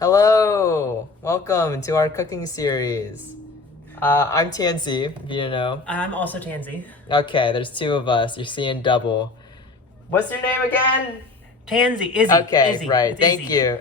Hello! Welcome to our cooking series. I'm Tansy, if you don't know. I'm also Tansy. Okay, there's two of us. You're seeing double. What's your name again? Tansy, Izzy. Okay, Izzy. right. It's Thank Izzy. you.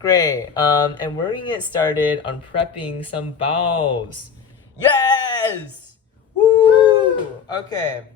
Great. And we're gonna get started on prepping some baos. Yes! Woo! Okay.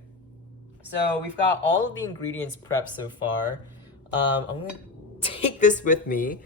So we've got all of the ingredients prepped so far. I'm gonna take this with me.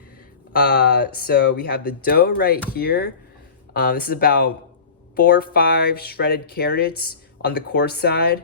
So we have the dough right here. This is about 4 or 5 shredded carrots on the coarse side.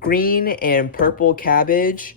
Green and purple cabbage,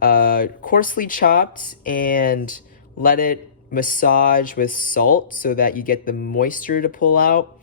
coarsely chopped, and let it massage with salt so that you get the moisture to pull out.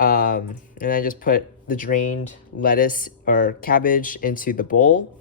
And then just put the drained lettuce or cabbage into the bowl.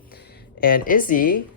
And Izzy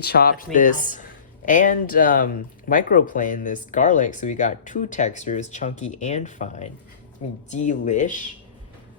chopped this and microplaned this garlic, so we got 2 textures, chunky and fine. It's gonna be delish.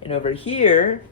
And over here,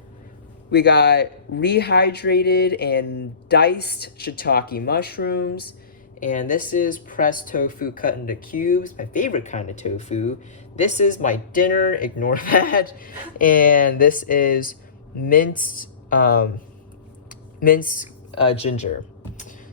we got rehydrated and diced shiitake mushrooms. And this is pressed tofu cut into cubes, my favorite kind of tofu. This is my dinner, ignore that. And this is minced ginger.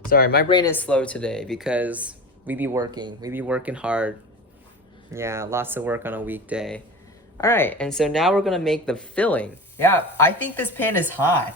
Sorry, my brain is slow today because we be working hard. Yeah, lots of work on a weekday. All right, and so now we're gonna make the filling. Yeah, I think this pan is hot.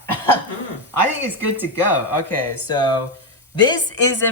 I think it's good to go. Okay, so this is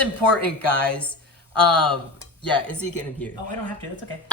important, guys. Yeah, Izzy, get in here. Oh, I don't have to. That's okay.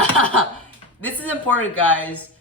This is important, guys.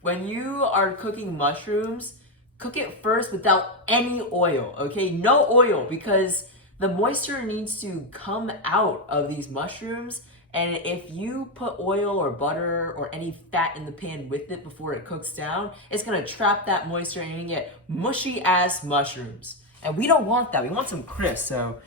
When you are cooking mushrooms, cook it first without any oil, okay? No oil, because the moisture needs to come out of these mushrooms. And if you put oil or butter or any fat in the pan with it before it cooks down, it's gonna trap that moisture and you're gonna get mushy ass mushrooms. And we don't want that. We want some crisp, so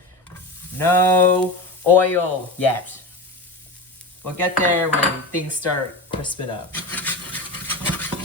no oil yet. We'll get there when things start crisping up.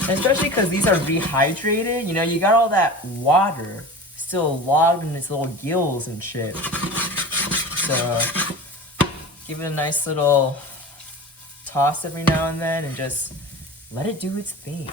And especially because these are rehydrated, you know, you got all that water still logged in its little gills and shit. So give it a nice little toss every now and then and just let it do its thing.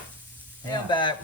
Yeah, I'm back.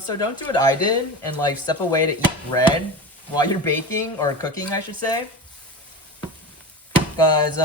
So don't do what I did and like step away to eat bread while you're baking or cooking, I should say. Because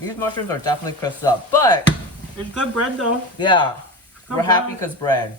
these mushrooms are definitely crisped up, but It's good bread, though. yeah, we're bread. happy because bread.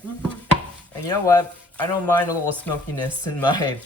And you know what? I don't mind a little smokiness in my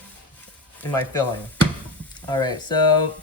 filling. All right, so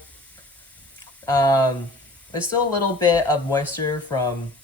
there's still a little bit of moisture from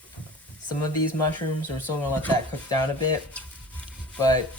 some of these mushrooms. We're still gonna let that cook down a bit. But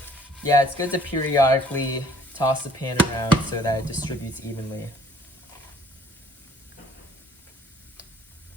yeah, it's good to periodically toss the pan around so that it distributes evenly.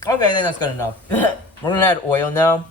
Okay, I think that's good enough. We're gonna add oil now.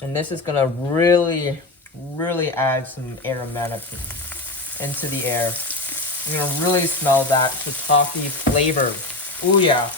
And this is gonna really add some aromatic into the air. You're gonna really smell that shiitake flavor. Ooh yeah.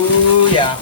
Ooh yeah.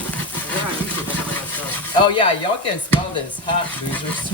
Oh yeah, y'all can smell this, hot losers.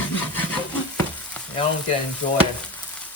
Y'all don't get to enjoy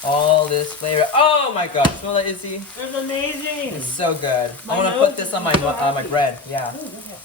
all this flavor. Oh my god, smell that, Izzy? It's amazing. It's so good. I want to put this on my bread. Yeah. Ooh, okay.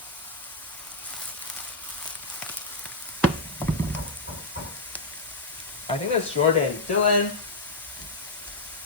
I think that's Jordan. Dylan.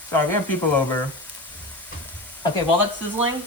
Sorry, we have people over. Okay, while that's sizzling,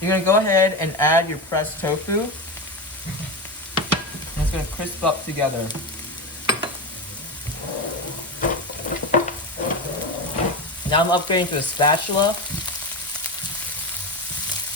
you're gonna go ahead and add your pressed tofu. And it's gonna crisp up together. Now I'm upgrading to a spatula.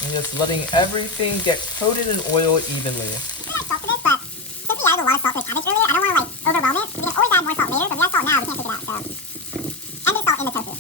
And just letting everything get coated in oil evenly. Salt to this, but since we added a lot of salt to the cabbage earlier, I don't want to like overwhelm it. We can always add more salt later, but we add salt now, we can't take it out. So, and there's salt in the tofu.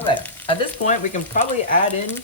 Okay, at this point we can probably add in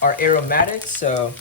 our aromatics, so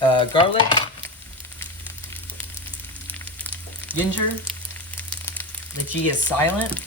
garlic, ginger, the G is silent,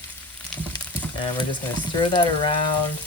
and we're just gonna stir that around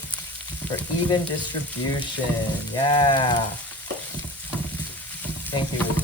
for even distribution. Yeah. Thank you, Ruby.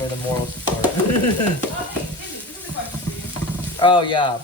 for the moral support. Oh, yeah.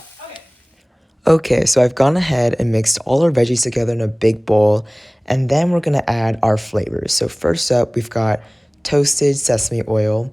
Okay, so I've gone ahead and mixed all our veggies together in a big bowl, and then we're gonna add our flavors. So first up, we've got toasted sesame oil.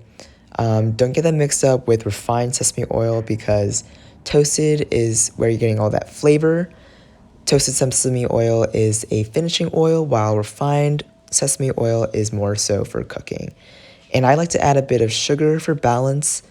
Don't get that mixed up with refined sesame oil because toasted is where you're getting all that flavor. Toasted sesame oil is a finishing oil, while refined sesame oil is more so for cooking. And I like to add a bit of sugar for balance.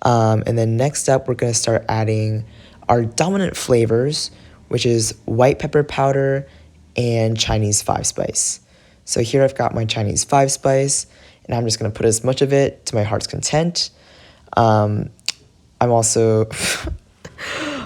And then next up, we're gonna start adding our dominant flavors, which is white pepper powder and Chinese 5-spice. So here I've got my Chinese 5-spice, and I'm just gonna put as much of it to my heart's content. I'm also,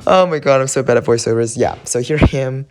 oh my god, I'm so bad at voiceovers. Yeah, so here I am.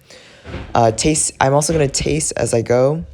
I'm also gonna taste as I go.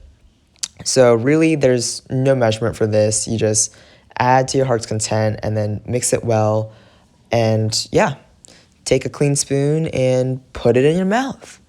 So really, there's no measurement for this. You just add to your heart's content and then mix it well. And yeah, take a clean spoon and put it in your mouth.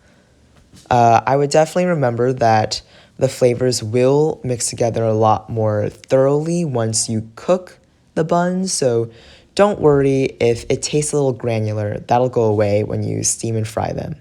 I would definitely remember that the flavors will mix together a lot more thoroughly once you cook the buns. So don't worry if it tastes a little granular. That'll go away when you steam and fry them.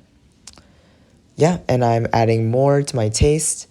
Yeah, and I'm adding more to my taste.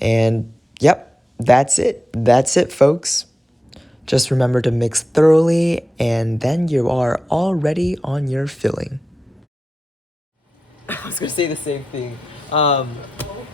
And yep, that's it. That's it, folks. Just remember to mix thoroughly, and then you are all ready on your filling. I was gonna say the same thing.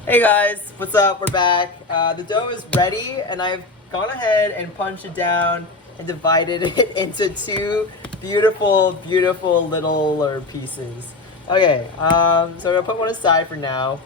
Hey guys, what's up? We're back. The dough is ready, and I've gone ahead and punched it down and divided it into two beautiful, beautiful little pieces. Okay, so I'm gonna put one aside for now.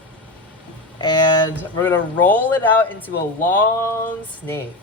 And we're gonna roll it out into a long snake.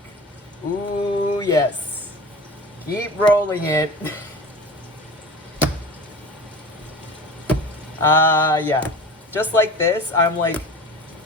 Ooh, yes. Keep rolling it. Yeah. Just like this, I'm like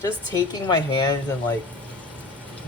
just taking my hands and like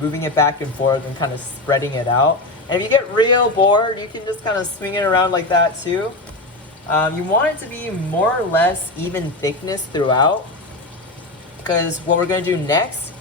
moving it back and forth and kind of spreading it out. And if you get real bored, you can just kind of swing it around like that too. You want it to be more or less even thickness throughout. Because what we're going to do next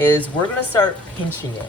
is we're going to start pinching it.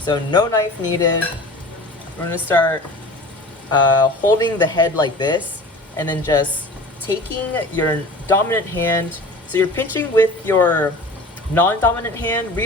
So no knife needed. We're going to start holding the head like this and then just taking your dominant hand. So you're pinching with your non-dominant hand,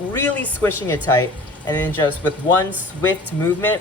really squishing it tight, and then just with one swift movement,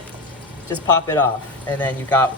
just pop it off. And then you got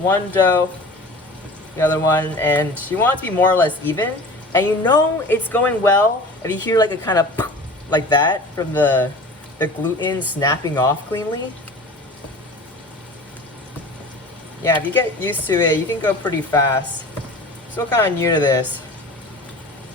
one dough, the other one, and you want it to be more or less even. And you know it's going well if you hear like a kind of like that from the gluten snapping off cleanly. Yeah, if you get used to it, you can go pretty fast. Still kind of new to this,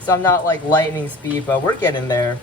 so I'm not like lightning speed, but we're getting there.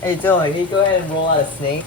Hey Dylan, can you go ahead and roll out a snake?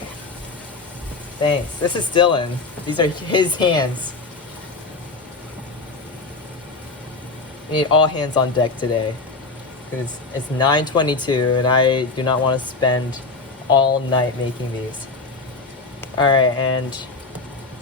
Thanks. This is Dylan. These are his hands. We need all hands on deck today, because it's 9:22 and I do not want to spend all night making these. Alright,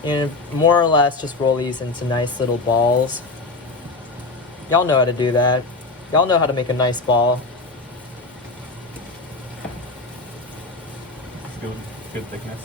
and more or less just roll these into nice little balls. Y'all know how to do that. Y'all know how to make a nice ball. It's good thickness.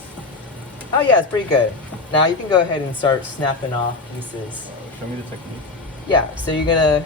Oh yeah, it's pretty good. Now you can go ahead and start snapping off pieces. Show me the technique. Yeah, so you're gonna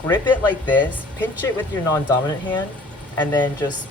grip it like this, pinch it with your non-dominant hand, and then just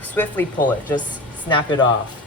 swiftly pull it. Just snap it off.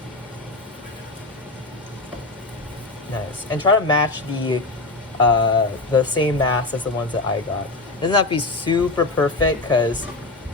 Nice. And try to match the same mass as the ones that I got. It doesn't have to be super perfect because,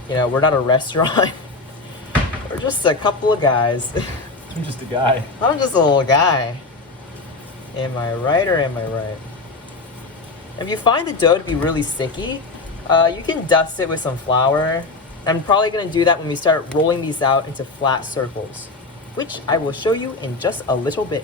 you know, we're not a restaurant. We're just a couple of guys. I'm just a guy. I'm just a little guy. Am I right or am I right? If you find the dough to be really sticky, you can dust it with some flour. I'm probably going to do that when we start rolling these out into flat circles, which I will show you in just a little bit.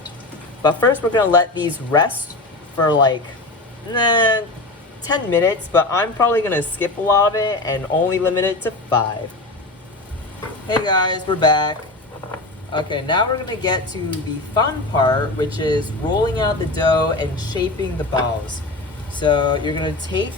But first we're going to let these rest for like 10 minutes, but I'm probably going to skip a lot of it and only limit it to 5. Hey guys, we're back. Okay, now we're going to get to the fun part, which is rolling out the dough and shaping the baos. So you're going to take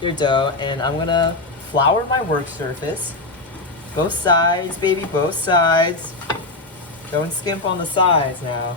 your dough and I'm going to flour my work surface. Both sides, baby, both sides. Don't skimp on the sides now.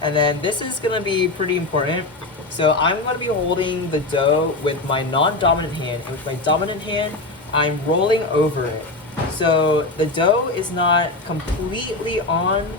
And then this is gonna be pretty important. So I'm gonna be holding the dough with my non-dominant hand. And with my dominant hand, I'm rolling over it. So the dough is not completely on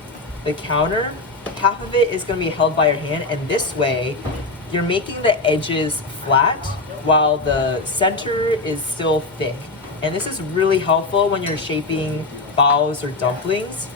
the counter. Half of it is gonna be held by your hand, and this way, you're making the edges flat while the center is still thick. And this is really helpful when you're shaping baos or dumplings.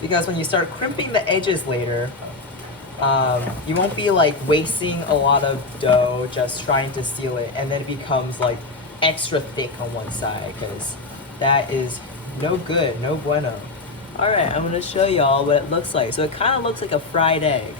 Because when you start crimping the edges later, you won't be like wasting a lot of dough just trying to seal it, and then it becomes like extra thick on one side, because that is no good, no bueno. Alright, I'm gonna show y'all what it looks like. So it kind of looks like a fried egg,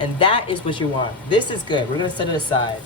and that is what you want. This is good. We're gonna set it aside.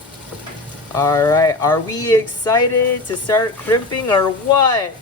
Alright, are we excited to start crimping or what?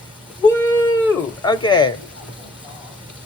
Woo! Okay.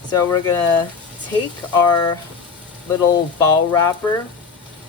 So we're gonna take our little ball wrapper,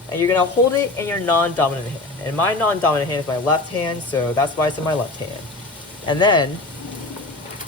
and you're gonna hold it in your non-dominant hand. And my non-dominant hand is my left hand, so that's why it's in my left hand. And then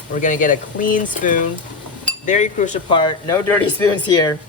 we're gonna get a clean spoon. Very crucial part, no dirty spoons here.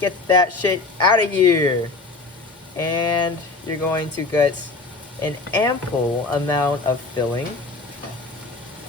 Get that shit out of here. And you're going to get an ample amount of filling,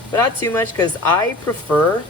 but not too much, because I prefer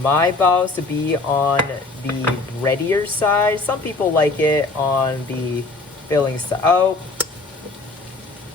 my baos to be on the breadier side. Some people like it on the filling side. Oh,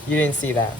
you didn't see that.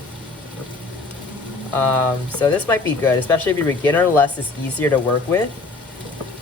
So this might be good, especially if you're a beginner. Less is easier to work with.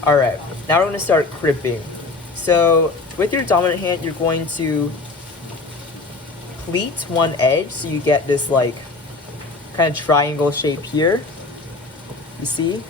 Alright, now we're going to start crimping. So with your dominant hand, you're going to pleat one edge so you get this like kind of triangle shape here. You see?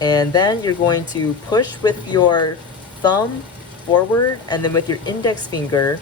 And then you're going to push with your thumb forward, and then with your index finger,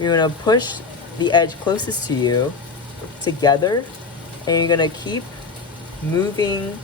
you're going to push the edge closest to you together, and you're going to keep moving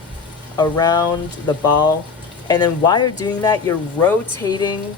around the ball. And then while you're doing that, you're rotating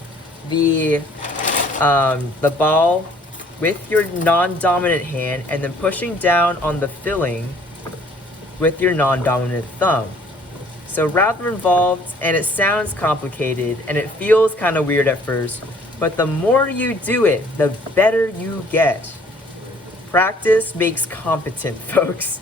the ball with your non-dominant hand, and then pushing down on the filling with your non-dominant thumb. So rather involved, and it sounds complicated, and it feels kind of weird at first, but the more you do it, the better you get. Practice makes competent, folks.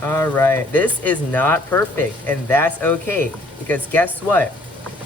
Alright, this is not perfect, and that's okay, because guess what?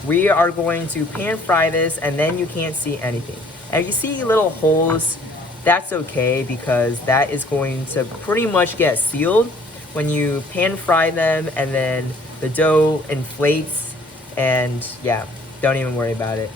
We are going to pan fry this, and then you can't see anything. And if you see little holes, that's okay, because that is going to pretty much get sealed when you pan fry them, and then the dough inflates, and yeah, don't even worry about it.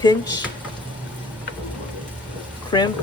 Pinch, crimp,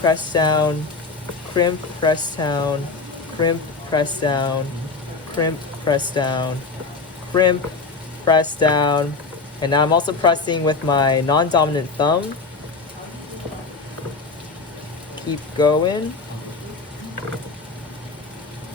press down, crimp, press down, crimp, press down, crimp, press down, crimp, press down. And now I'm also pressing with my non-dominant thumb. Keep going.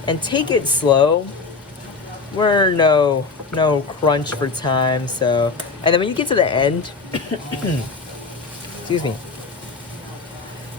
And take it slow. We're no crunch for time, so. And then when you get to the end, excuse me.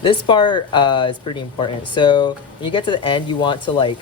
This part is pretty important. So when you get to the end, you want to like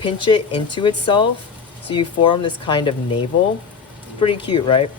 pinch it into itself, so you form this kind of navel. It's pretty cute, right?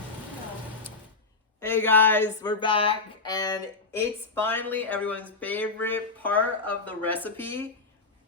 Hey guys, we're back, and it's finally everyone's favorite part of the recipe,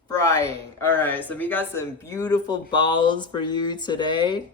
frying. Alright, so we got some beautiful balls for you today.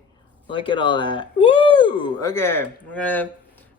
Look at all that. Woo! Okay, we're gonna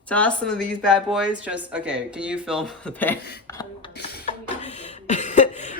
toss some of these bad boys. Okay, can you film the pan?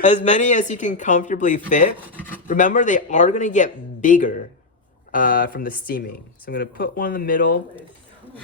As many as you can comfortably fit. Remember, they are gonna get bigger from the steaming. So I'm gonna put one in the middle.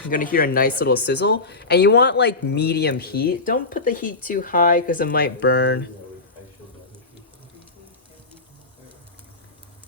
You're gonna hear a nice little sizzle, and you want like medium heat. Don't put the heat too high because it might burn.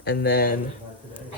And then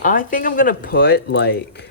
I think I'm gonna put like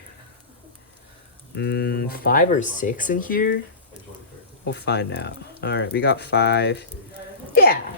5 or 6 in here. We'll find out. All right, we got 5.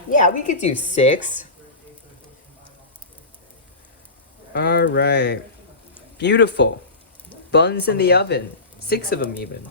Yeah, we could do 6. All right, beautiful. buns in the oven. 6 of them even.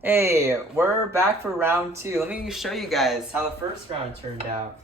Hey, we're back for round 2. Let me show you guys how the first round turned out.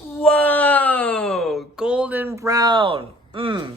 Whoa! Golden brown.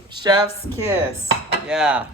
Chef's kiss. Yeah.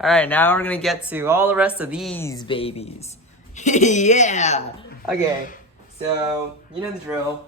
Alright, now we're gonna get to all the rest of these babies. Yeah! Okay, so, you know the drill.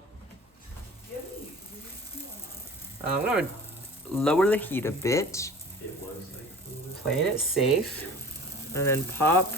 I'm gonna lower the heat a bit. Playing it safe. And then pop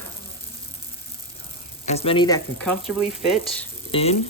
as many that can comfortably fit in.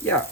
Yeah.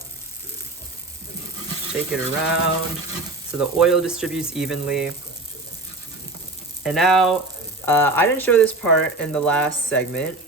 Shake it around so the oil distributes evenly. And now, I didn't show this part in the last segment,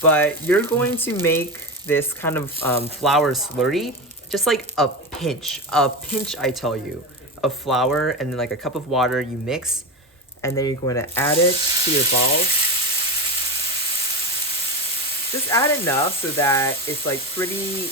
but you're going to make this kind of flour slurry, just like a pinch, I tell you, of flour, and then like a cup of water you mix, and then you're going to add it to your balls. Just add enough so that it's like pretty,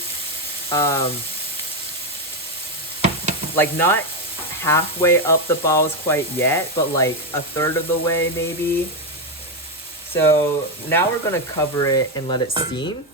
like not halfway up the balls quite yet, but like a third of the way maybe. So now we're gonna cover it and let it steam.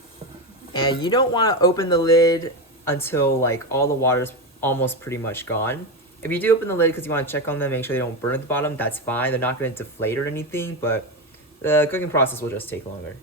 And you don't wanna open the lid until like all the water's almost pretty much gone. If you do open the lid because you wanna check on them, make sure they don't burn at the bottom, that's fine. They're not gonna deflate or anything, but the cooking process will just take longer.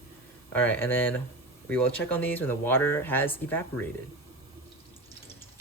All right, and then we will check on these when the water has evaporated.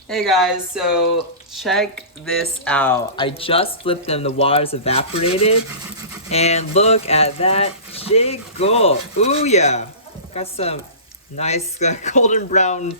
Hey guys, so check this out. I just flipped them, the water's evaporated. And look at that jiggle. Ooh yeah. Got some nice golden brown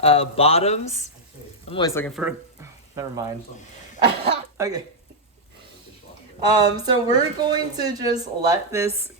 bottoms. I'm always looking for, never mind. Okay. So we're going to just let this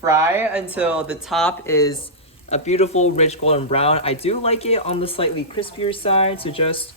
fry until the top is a beautiful rich golden brown. I do like it on the slightly crispier side, so just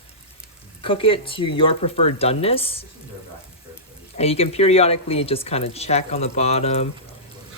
cook it to your preferred doneness. And you can periodically just kind of check on the bottom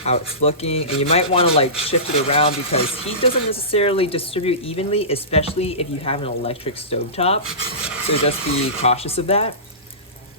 how it's looking, and you might want to like shift it around because heat doesn't necessarily distribute evenly, especially if you have an electric stovetop, so just be cautious of that.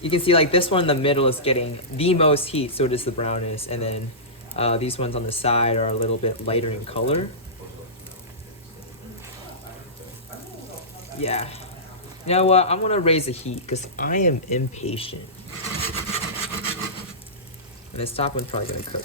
You can see like this one in the middle is getting the most heat, so does the brownness, and then these ones on the side are a little bit lighter in color. Yeah. You know what? I'm gonna raise the heat because I am impatient. And this top one's probably gonna cook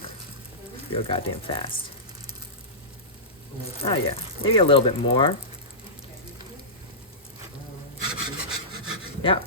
real goddamn fast. Oh yeah, maybe a little bit more. Yeah.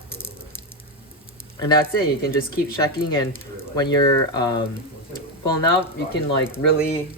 And that's it. You can just keep checking, and when you're pulling out, you can like really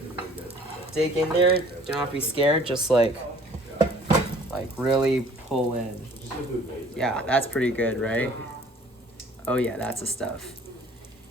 dig in there. Don't have to be scared. Just like really pull in. Yeah, that's pretty good, right? Oh yeah, that's the stuff.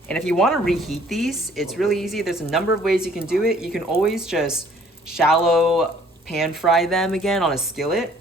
And if you want to reheat these, it's really easy. There's a number of ways you can do it. You can always just shallow pan fry them again on a skillet.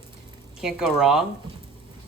Can't go wrong.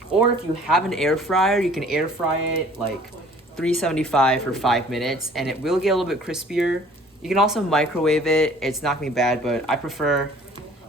Or if you have an air fryer, you can air fry it like 375 for 5 minutes, and it will get a little bit crispier. You can also microwave it. It's not gonna be bad, but I prefer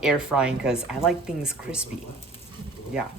air frying because I like things crispy. Yeah.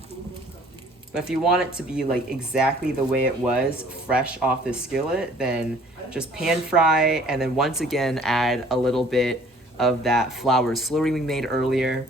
But if you want it to be like exactly the way it was, fresh off the skillet, then just pan fry, and then once again add a little bit of that flour slurry we made earlier.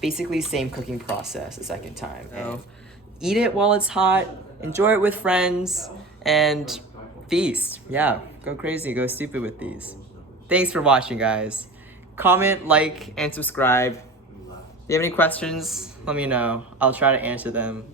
Basically same cooking process a second time. And eat it while it's hot, enjoy it with friends, and feast. Yeah, go crazy, go stupid with these. Thanks for watching, guys. Comment, like, and subscribe. If you have any questions, let me know. I'll try to answer them.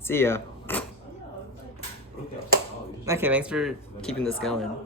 See ya. Okay, thanks for keeping this going.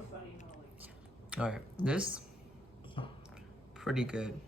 Alright, this, pretty good.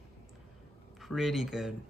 Pretty good.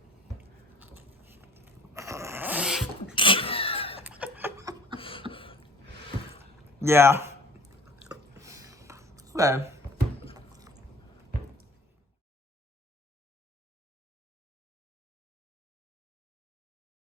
Yeah. Okay.